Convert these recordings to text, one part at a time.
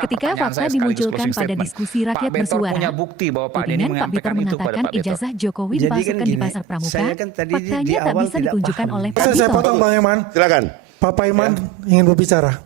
Ketika fakta dimunculkan pada diskusi rakyat bersuara, punya bukti bahwa Pak tudingan Pak Bitor mengatakan ijazah Jokowi dipasarkan di pasar pramuka, faktanya tak bisa ditunjukkan oleh Pak Bitor. Saya potong Bang Iman. Silakan. Pak Iman ingin berbicara.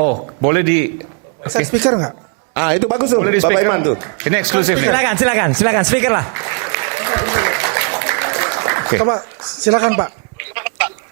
Oh, boleh di... Saya speaker nggak? Ah, itu bagus tuh, Boleh di Bapak speaker. Iman tuh. Ini eksklusif nih. Silakan, speaker lah. Oke. Coba silakan Pak.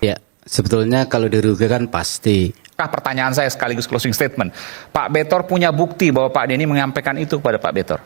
Ya, sebetulnya kalau dirugikan pasti. Pertanyaan saya sekaligus closing statement. Pak Betor punya bukti bahwa Pak Denny menyampaikan itu kepada Pak Betor.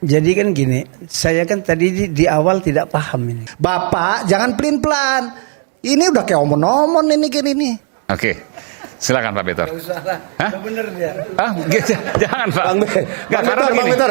Jadi kan gini, saya kan tadi di awal tidak paham ini. Bapak jangan pelin-pelan. Ini udah kayak omon-omon ini gini nih. Oke. Silakan Pak Betor. Hah? Bener dia. Jangan Pak. Bang Betor,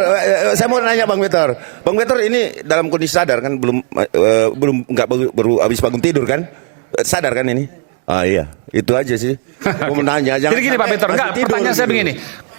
saya mau nanya Bang Betor. Bang Betor ini dalam kondisi sadar kan, belum baru habis bangun tidur kan? Sadar kan ini? Ah iya, itu aja sih. Mau menanya. Jadi gini Pak Betor, pertanyaan saya begini.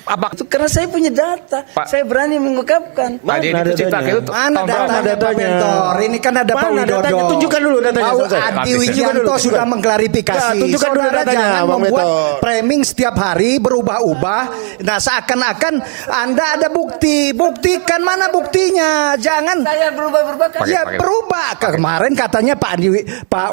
Itu karena saya punya data, saya berani mengungkapkan. Pak Denny itu cerita itu Mana datanya Pak Bentor? Ini kan ada Pak Widodo. Tunjukkan dulu datanya. Pak Adi Wijanto sudah mengklarifikasi. Tunjukkan dulu Saudara datanya, jangan Bang membuat Betor. framing setiap hari berubah-ubah. Nah seakan-akan Anda ada bukti. Buktikan mana buktinya. Jangan. Saya berubah-ubah kan? Ya berubah. Kemarin katanya Pak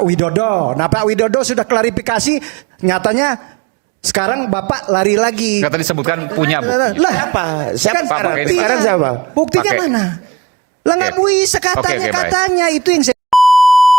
Widodo. Nah Pak Widodo sudah klarifikasi. Nyatanya sekarang Bapak lari lagi. Kata disebutkan punya bukti. Lah Siapa kan sekarang? buktinya. Sekarang siapa? Buktinya Pakai. mana? Lah nggak bisa katanya itu yang saya.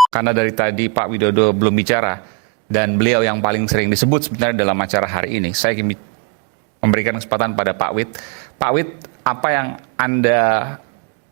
Karena dari tadi Pak Widodo belum bicara dan beliau yang paling sering disebut sebenarnya dalam acara hari ini, saya ingin memberikan kesempatan pada Pak Wid. Pak Wid, apa yang Anda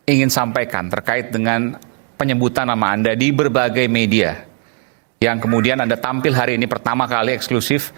ingin sampaikan terkait dengan penyebutan nama Anda di berbagai media yang kemudian Anda tampil hari ini pertama kali eksklusif?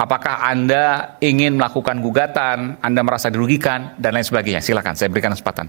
Apakah Anda ingin melakukan gugatan, Anda merasa dirugikan, dan lain sebagainya? Silakan, saya berikan kesempatan.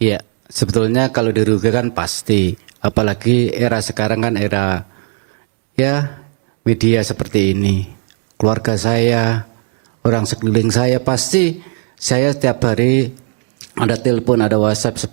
Ya, sebetulnya kalau dirugikan pasti. Apalagi era sekarang kan era ya media seperti ini. Keluarga saya, orang sekeliling saya pasti saya setiap hari ada telepon, ada WhatsApp 10,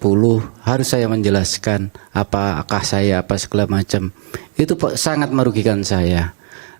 harus saya menjelaskan apakah saya apa segala macam. Itu sangat merugikan saya.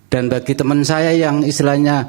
Dan bagi teman saya yang istilahnya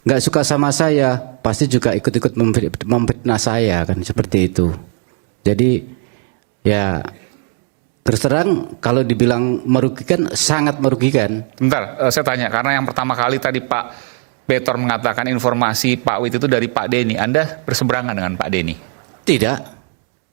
nggak suka sama saya, pasti juga ikut-ikut memfitnah saya kan seperti itu. Jadi ya terus terang kalau dibilang merugikan, sangat merugikan. Bentar, saya tanya, karena yang pertama kali tadi Pak Betor mengatakan informasi Pak Wid itu dari Pak Denny, Anda berseberangan dengan Pak Denny? Tidak.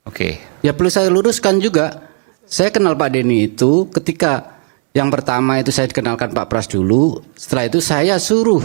Oke. Ya perlu saya luruskan juga. Saya kenal Pak Denny itu ketika yang pertama itu saya dikenalkan Pak Pras dulu. Setelah itu saya suruh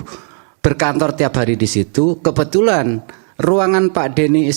berkantor tiap hari di situ. Kebetulan ruangan Pak Denny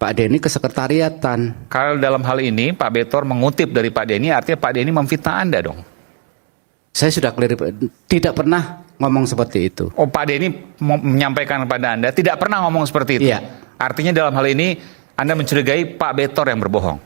Pak Denny ke sekretariatan. Kalau dalam hal ini Pak Betor mengutip dari Pak Denny, artinya Pak Denny memfitnah Anda dong? Saya sudah tidak pernah ngomong seperti itu. Oh, Pak Denny menyampaikan kepada Anda tidak pernah ngomong seperti itu? Iya. Artinya dalam hal ini Anda mencurigai Pak Betor yang berbohong?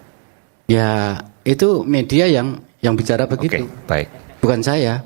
Ya itu media yang bicara begitu. Oke, baik. Bukan saya.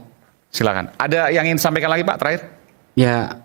Silakan. Ada yang ingin disampaikan lagi Pak terakhir? Ya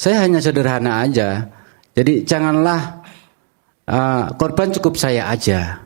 saya hanya sederhana aja. Jadi janganlah korban cukup saya aja.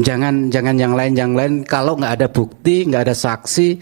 Jangan yang lain. Kalau nggak ada bukti, nggak ada saksi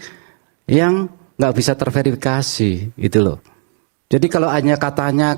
yang nggak bisa terverifikasi, gitu loh. Jadi kalau hanya katanya,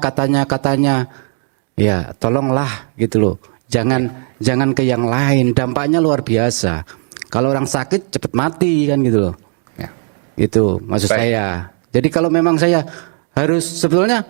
ya tolonglah gitu loh. Jangan ke yang lain. Dampaknya luar biasa. Kalau orang sakit cepat mati kan gitu loh. Ya. Itu maksud saya. Jadi kalau memang saya harus sebetulnya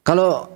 kalau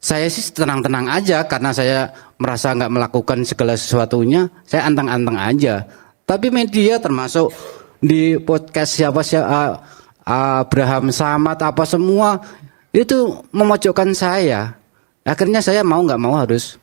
saya sih tenang-tenang aja karena saya merasa nggak melakukan segala sesuatunya, saya anteng-anteng aja. Tapi media termasuk di podcast siapa Abraham Samad apa semua itu memojokkan saya. Akhirnya saya mau nggak mau harus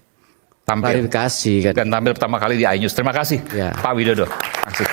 klarifikasi kan. Dan tampil pertama kali di iNews. Terima kasih Ya. Pak Widodo. Terima kasih.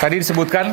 Tadi disebutkan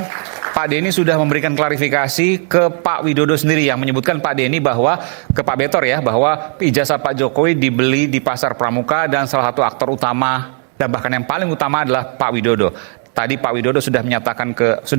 Pak Denny sudah memberikan klarifikasi ke Pak Widodo sendiri yang menyebutkan Pak Denny bahwa ke Pak Betor ya bahwa ijazah Pak Jokowi dibeli di pasar pramuka dan salah satu aktor utama dan bahkan yang paling utama adalah Pak Widodo. Tadi Pak Widodo sudah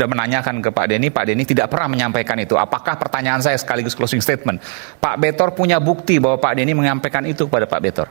menanyakan ke Pak Denny tidak pernah menyampaikan itu. Apakah pertanyaan saya sekaligus closing statement? Pak Betor punya bukti bahwa Pak Denny menyampaikan itu kepada Pak Betor?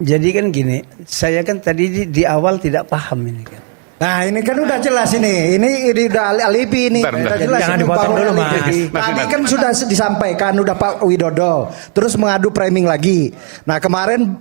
Jadi kan gini, saya kan tadi di awal tidak paham ini kan. Nah ini kan udah jelas ini udah alibi ini. Bentar. Udah jelas Jangan ini dipotong bangun dulu, alibi. Mas. Tadi kan sudah disampaikan udah Pak Widodo, terus mengadu framing lagi. Nah kemarin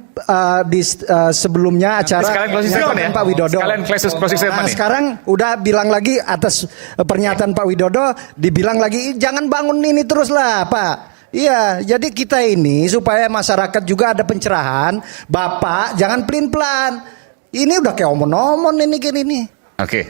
sebelumnya acara Sekalian closing statement ya. Pak Widodo. Sekalian closing statement Nah nih. sekarang udah bilang lagi atas pernyataan Pak Widodo, dibilang lagi jangan bangun ini terus lah Pak. Iya, jadi kita ini supaya masyarakat juga ada pencerahan, Bapak jangan pelin-pelan. Ini udah kayak omon-omon ini gini nih. Oke.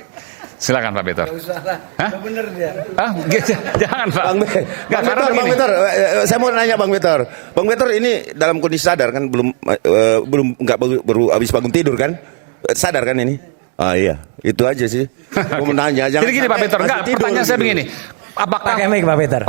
Silakan Pak Betor. Hah? Bener dia. Hah? Jangan Pak. Bang Betor, saya mau nanya Bang Betor. Bang Betor ini dalam kondisi sadar kan belum baru habis bangun tidur kan? Sadar kan ini? Ah iya, itu aja sih. Mau nanya. Jadi gini Pak Betor, pertanyaan saya begini. Apakah Pakai mic, Pak Betor.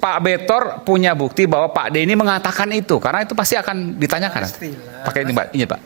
Pak Betor punya bukti bahwa Pak Denny mengatakan itu? Karena itu pasti akan ditanyakan. Pakai ini Pak. Ini Pak.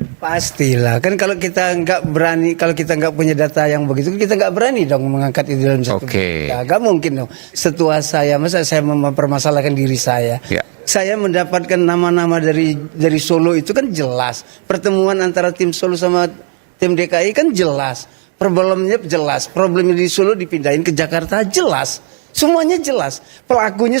Pastilah kan kalau kita nggak berani, kalau kita nggak punya data yang begitu, kita nggak berani dong mengangkat itu dalam satu berita. Nggak mungkin dong. Setua saya, masa saya mempermasalahkan diri saya. Ya. Saya mendapatkan nama-nama dari Solo itu kan jelas. Pertemuan antara tim Solo sama tim DKI kan jelas. Problemnya jelas. Problemnya di Solo dipindahin ke Jakarta jelas. Semuanya jelas. Pelakunya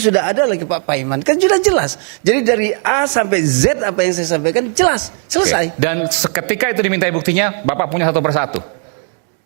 sudah ada lagi Pak Paiman. Kan sudah jelas. Jadi dari A sampai Z apa yang saya sampaikan jelas. Selesai. Oke. Dan seketika itu dimintai buktinya, Bapak punya satu persatu.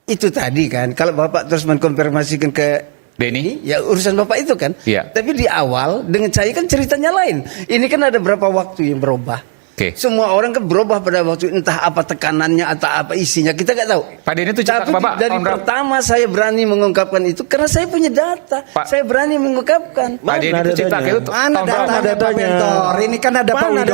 Itu tadi kan. Kalau Bapak terus mengkonfirmasikan ke Denny? ya urusan Bapak itu kan. Iya. Tapi di awal dengan saya kan ceritanya lain. Ini kan ada berapa waktu yang berubah. Oke. Semua orang kan berubah pada waktu, entah apa tekanannya atau apa isinya, kita nggak tahu. Pak Denny itu cetak Tapi Bapak dari tahun berapa? pertama saya berani mengungkapkan itu karena saya punya data. Pak- Saya berani mengungkapkan. Pak Denny itu cetak itu Mana tahun berapa? datanya Pak Bentor? Ini kan ada Pak Mana Widodo.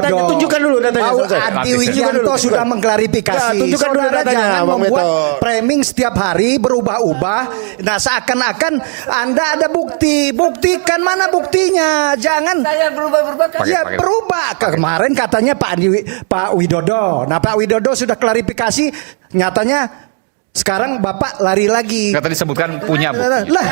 datanya? Tunjukkan dulu datanya, Pak selesai. Adi Habis. Wijanto Tunjukkan sudah dulu. mengklarifikasi. Ya, tunjukkan dulu Saudara datanya, jangan Bang membuat Betor. framing setiap hari berubah-ubah. Nah seakan-akan Anda ada bukti. Buktikan mana buktinya. Jangan. Saya berubah-ubah kan. Pakai- Ya berubah. Kemarin katanya Pak Widodo. Nah Pak Widodo sudah klarifikasi. Nyatanya sekarang Bapak lari lagi. Kata disebutkan punya bukti. Lah,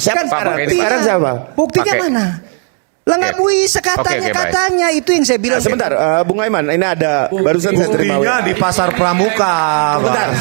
Siapa kan sekarang? buktinya. Sekarang siapa? Buktinya Pakai. mana? Lah nggak bisa Oke, baik. katanya itu yang saya bilang. Sebentar, Bung Aiman, ini ada barusan saya terima. Buktinya di pasar Pramuka.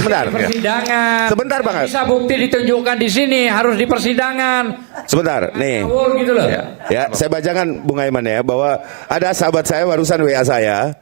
Sebentar. Persidangan. Sebentar, Bang. Bisa bukti ditunjukkan di sini, harus di persidangan. Sebentar, nih. Ngawur gitu loh. Ya, saya bacakan Bung Aiman ya, bahwa ada sahabat saya barusan WA saya,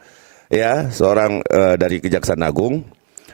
ya, seorang dari Kejaksaan Agung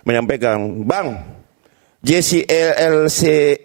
menyampaikan, Bang, JC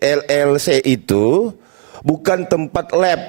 LLC itu bukan tempat lab,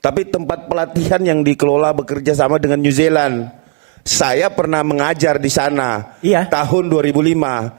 tapi tempat pelatihan yang dikelola bekerja sama dengan New Zealand. Saya pernah mengajar di sana tahun 2005.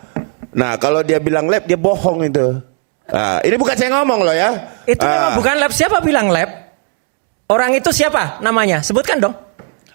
Nah, kalau dia bilang lab, dia bohong itu. Nah, ini bukan saya ngomong loh ya. Itu memang bukan lab. Siapa bilang lab? Orang itu siapa namanya? Sebutkan dong.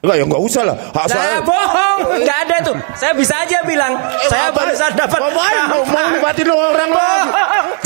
Enggak, ya enggak usah lah. Saya bohong, enggak ada itu. Saya bisa aja bilang, saya barusan dapat. Mau libatin orang bang.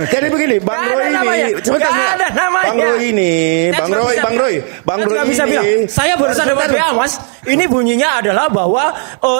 Jadi begini, Bang Nggak ada Roy namanya. ini, sebentar, Nggak ada namanya. Bang Roy ini, Saya Bang cuma Roy, bisa Bang bilang. Roy, Bang Saya Roy cuma bisa ini. bilang, saya barusan dapat WA mas. Ini bunyinya adalah bahwa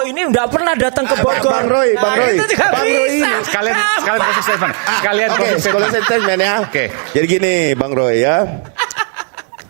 ini enggak pernah datang ke Bogor. Bang Roy, Bang Nah, Roy, itu juga Bang Roy bisa. ini. Sekalian closing statement. Sekalian Oke, closing sekolah statement. statement ya. Oke. Jadi gini, Bang Roy ya.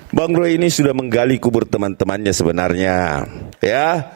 Bang Roy ini sudah menggali kubur teman-temannya sebenarnya, ya.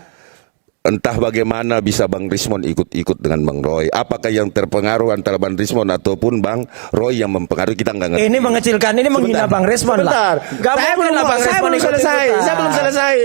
Entah bagaimana bisa Bang Rismon ikut-ikut dengan Bang Roy. Apakah yang terpengaruh antara Bang Rismon ataupun Bang Roy yang mempengaruhi, kita nggak ngerti. Ini mengecilkan, ini menghina Bang Resmon Sebentar. lah. Gak Saya mungkin lah Bang saya Resmon belum ikut selesai. ikutan. Saya belum selesai.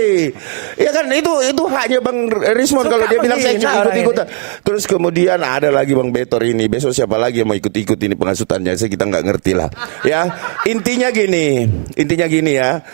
Ya kan itu haknya Bang Rismon Suka kalau dia bilang saya menghina cuma orang ikut-ikutan. Terus kemudian ada lagi Bang Betor ini. Besok siapa lagi yang mau ikut-ikut ini pengasutannya? Kita nggak ngerti lah. Ya, intinya gini ya.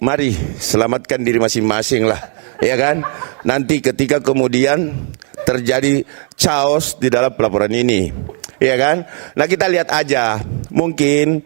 Mari selamatkan diri masing-masing lah. Ya kan? Nanti ketika kemudian terjadi chaos di dalam pelaporan ini, ya kan? Nah kita lihat aja, mungkin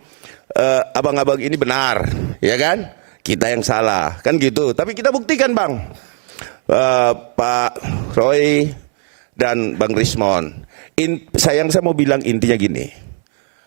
abang-abang ini benar, ya kan? Kita yang salah, kan gitu. Tapi kita buktikan Bang, Pak Roy dan Bang Rismon. Saya mau bilang intinya gini,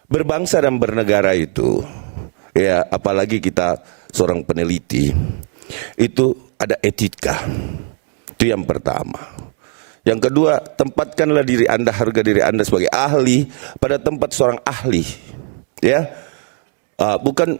berbangsa dan bernegara itu, ya apalagi kita seorang peneliti, itu ada etika. Itu yang pertama. Yang kedua, tempatkanlah diri Anda, harga diri Anda sebagai ahli pada tempat seorang ahli. Ya. Bukan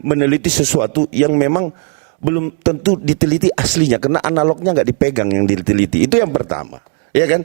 meneliti sesuatu yang memang belum tentu diteliti aslinya, karena analognya nggak dipegang yang diteliti. Itu yang pertama. Ya kan?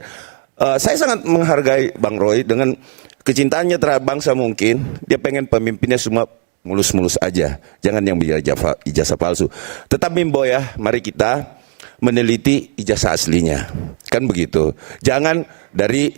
Saya sangat menghargai Bang Roy dengan kecintaannya terhadap bangsa mungkin. Dia pengen pemimpinnya semua mulus-mulus aja. Jangan yang bicara ijazah palsu. Tetap Bimbo ya, mari kita meneliti ijazah aslinya. Kan begitu. Jangan dari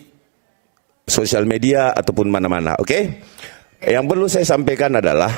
sosial media ataupun mana-mana, oke? Yang perlu saya sampaikan adalah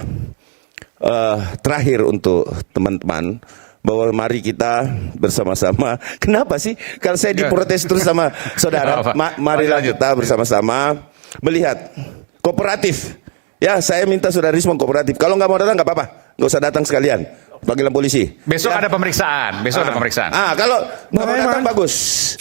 terakhir untuk teman-teman, bahwa mari kita bersama-sama. Kenapa sih kalau saya diprotes terus sama saudara? Marilah kita bersama-sama melihat kooperatif. Ya, saya minta saudaraisme kooperatif. Kalau nggak mau datang nggak apa-apa, nggak usah datang sekalian. Panggilan polisi. Besok ya. ada pemeriksaan. Besok ada pemeriksaan. Kalau nggak mau datang bagus.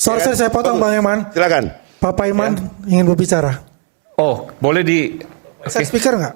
Sorry, saya potong Bang Eman. Silakan. Pak Paiman ingin berbicara. Oh, boleh di... Saya speaker nggak?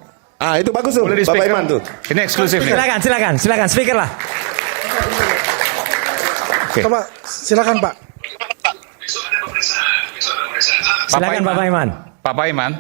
Itu bagus tuh. Boleh di Pak speaker. Paiman tuh. Ini eksklusif nih. Silakan, speaker lah. Oke. Coba, silakan Pak. Silakan Pak Paiman. Pak Paiman.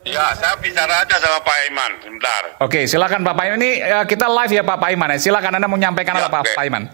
Ya, saya bicara aja sama Pak Iman sebentar. Oke, silakan Pak Paiman. Ini kita live ya Pak Paiman. Silakan Anda mau menyampaikan apa Pak Paiman.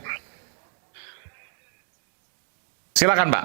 Silakan Pak.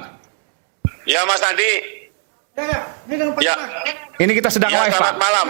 Ya Mas Andi. Ya. Ini kita sedang live Pak. Selamat malam.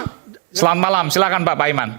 Selamat malam. Silakan Pak Paiman.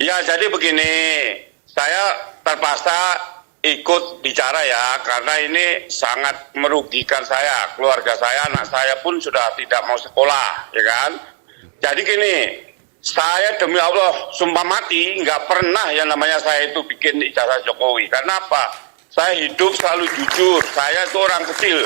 Ya, jadi begini, saya terpaksa ikut bicara ya, karena ini sangat merugikan saya, keluarga saya, anak saya pun sudah tidak mau sekolah, ya kan? Jadi gini, saya demi Allah sumpah mati nggak pernah yang namanya saya itu bikin ijazah Jokowi. Karena apa? Saya hidup selalu jujur. Saya itu orang kecil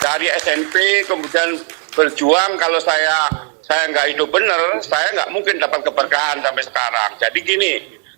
dari SMP, kemudian berjuang. Kalau saya nggak hidup benar, saya nggak mungkin dapat keberkahan sampai sekarang. Jadi gini,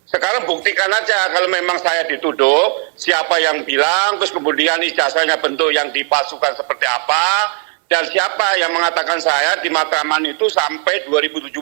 sekarang buktikan aja kalau memang saya dituduh, siapa yang bilang, terus kemudian ijazahnya bentuk yang dipalsukan seperti apa, dan siapa yang mengatakan saya di Matraman itu sampai 2017.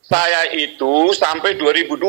Saya itu sampai 2002.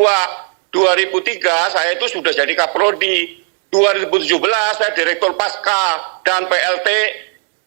2003 saya itu sudah jadi Kaprodi. 2017 saya Direktur Pasca dan PLT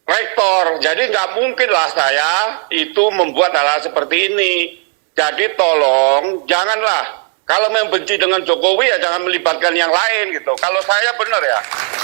Rektor. Jadi nggak mungkin lah saya itu membuat hal-hal seperti ini. Jadi tolong janganlah. Kalau membenci dengan Jokowi ya jangan melibatkan yang lain gitu. Kalau saya benar ya,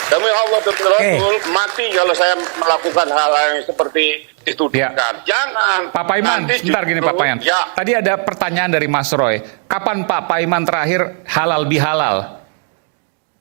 demi Allah betul-betul mati kalau saya melakukan hal-hal yang seperti dituduhkan. Ya. Jangan. Pak Paiman, sebentar gini Pak Paiman. Ya. Tadi ada pertanyaan dari Mas Roy. Kapan Pak Paiman terakhir halal bihalal?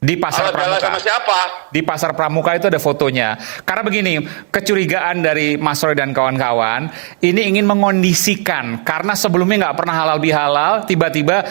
Di Pasar Pramuka. Sama siapa? Di Pasar Pramuka itu ada fotonya. Karena begini, kecurigaan dari Mas Roy dan kawan-kawan, ini ingin mengondisikan. Karena sebelumnya nggak pernah halal bihalal, tiba-tiba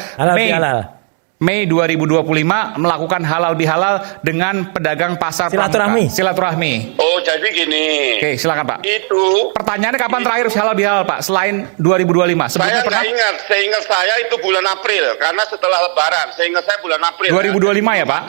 Mei 2025 melakukan halal bihalal dengan pedagang Pasar Pramuka. Silaturahmi. Oh, jadi gini. Oke, silakan Pak. Itu. Pertanyaannya kapan terakhir halal bihalal Pak? Selain 2025. Sebelumnya Saya pernah? nggak ingat. Seingat saya itu bulan April. Karena setelah Lebaran. Seingat saya bulan April. 2025 ya Pak?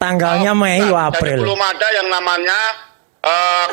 Tanggalnya Mei April. Jadi belum ada yang namanya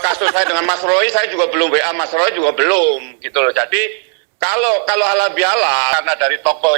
kasus saya dengan Mas Roy. Saya juga belum WA Mas Roy juga belum. Gitu loh. Jadi kalau halal bihalal karena dari toko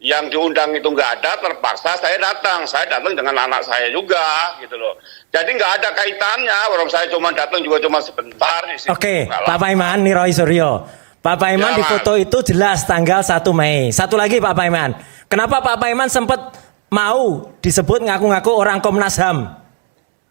yang diundang itu nggak ada, terpaksa saya datang dengan anak saya juga gitu loh. Jadi nggak ada kaitannya, orang saya cuma datang juga cuma sebentar. Oke, Pak Paiman, nih Roy Suryo. Pak Paiman di foto itu jelas tanggal 1 Mei. Satu lagi Pak Paiman, kenapa Pak Paiman sempat mau disebut ngaku-ngaku orang Komnas HAM?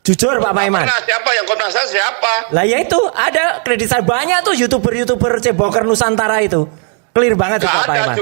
Jujur Pak Paiman. Siapa yang Komnas HAM siapa? Lah ya itu, ada kreditan banyak tuh YouTuber Ceboker Nusantara itu. Clear banget tuh Pak Paiman.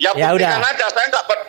Ya udah. Aja.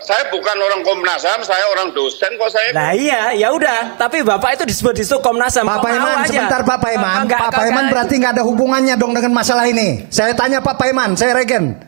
Saya bukan orang Komnas HAM, saya orang dosen kok saya. Nah iya, ya udah. Tapi Bapak itu disebut Komnas HAM. Pak Paiman, sebentar Pak Paiman. Pak Paiman berarti nggak ada hubungannya dong dengan masalah ini. Saya tanya Pak Paiman, saya regen.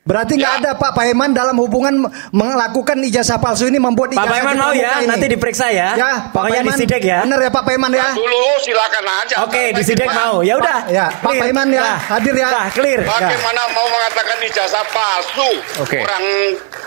Berarti nggak ada Pak Paiman dalam hubungan melakukan ijazah palsu ini, membuat ijazah. Pak Paiman mau ya, ini. Nanti diperiksa ya. Ya, pokoknya disidik ya. Bener ya Pak Paiman ya. Dulu silakan aja. Oke, disidik mau. Ya udah. Ya, Pak Paiman ya, hadir ya. Nah, clear. Bagaimana mau mengatakan ijazah palsu? Oke. Orang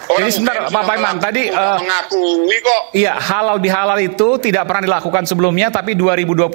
jadi sebentar Pak Paiman tadi mengakui kok. Iya, halal bihalal itu tidak pernah dilakukan sebelumnya, tapi 2025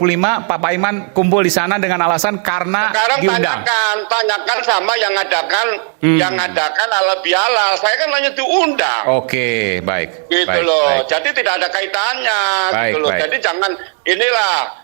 Pak Paiman kumpul di sana dengan alasan karena sekarang diundang. Tanyakan sama yang ngadakan halal bihalal. Saya kan hanya diundang. Oke, baik. Gitu baik, loh. baik. Jadi tidak ada kaitannya. Baik, gitu loh. baik. Jadi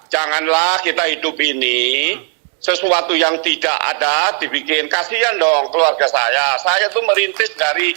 janganlah kita hidup ini sesuatu yang tidak ada dibikin. Kasihan dong keluarga saya. Saya tuh merintis dari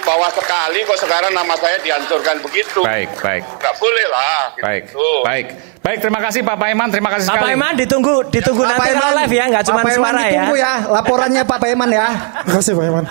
bawah sekali kok sekarang nama saya dihancurkan begitu. Baik. Nggak boleh lah. Gitu. Baik. Terima kasih Pak Paiman. Terima kasih Pak sekali. Paiman ditunggu Pak nanti Paiman, kalau live ya, nggak cuma Pak Paiman suara ya. ditunggu ya. Laporannya Pak Paiman ya. Terima kasih Pak Iman.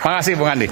Makasih Bung Andi.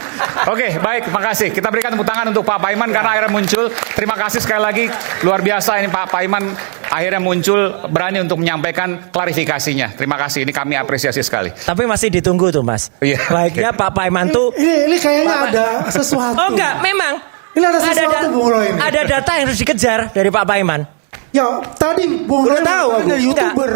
Oke, baik, makasih. Kita berikan tepuk tangan untuk Pak Paiman karena akhirnya muncul. Terima kasih sekali lagi, luar biasa ini Pak Paiman akhirnya muncul berani untuk menyampaikan klarifikasinya. Terima kasih, ini kami apresiasi sekali. Tapi masih ditunggu tuh Mas. Iya. Baiknya Pak Paiman tuh. Ini kayaknya ada sesuatu. Oh enggak, memang. Ini ada sesuatu Bung Roy ini. Ada data yang harus dikejar dari Pak Paiman. Ya tadi Bung Roy tahu dari YouTuber.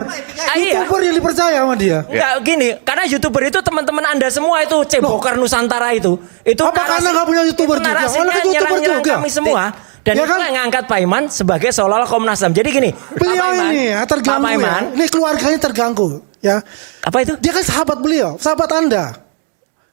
Iya. YouTuber yang dipercaya sama dia. Enggak gini, karena YouTuber itu teman-teman Anda semua itu cebokar Nusantara itu. Itu apa karena nggak punya YouTuber juga? narasinya Orang kan YouTuber nyerang-nyerang juga. kami semua. Dan Ya itu kan? yang ngangkat Pak Iman sebagai seolah-olah Komnas HAM. Jadi gini, Beliau Pak Paiman, ini terganggu Pak Paiman, ya. Ini keluarganya terganggu ya. Apa itu? Dia kan sahabat beliau, sahabat Anda.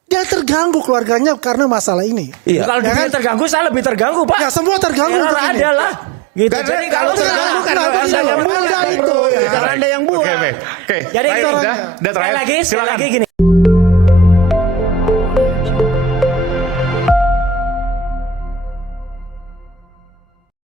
Dia terganggu keluarganya karena masalah ini. Iya. Kalau Ya dibilang kan? terganggu, saya lebih terganggu Pak. Ya semua terganggu Error untuk ini. ada lah. Gitu. Karena Jadi kalau terganggu kan Anda yang buat itu. Karena Anda yang buat. Oke. Jadi Baik, gini, udah terakhir. sekali lagi Silakan. gini.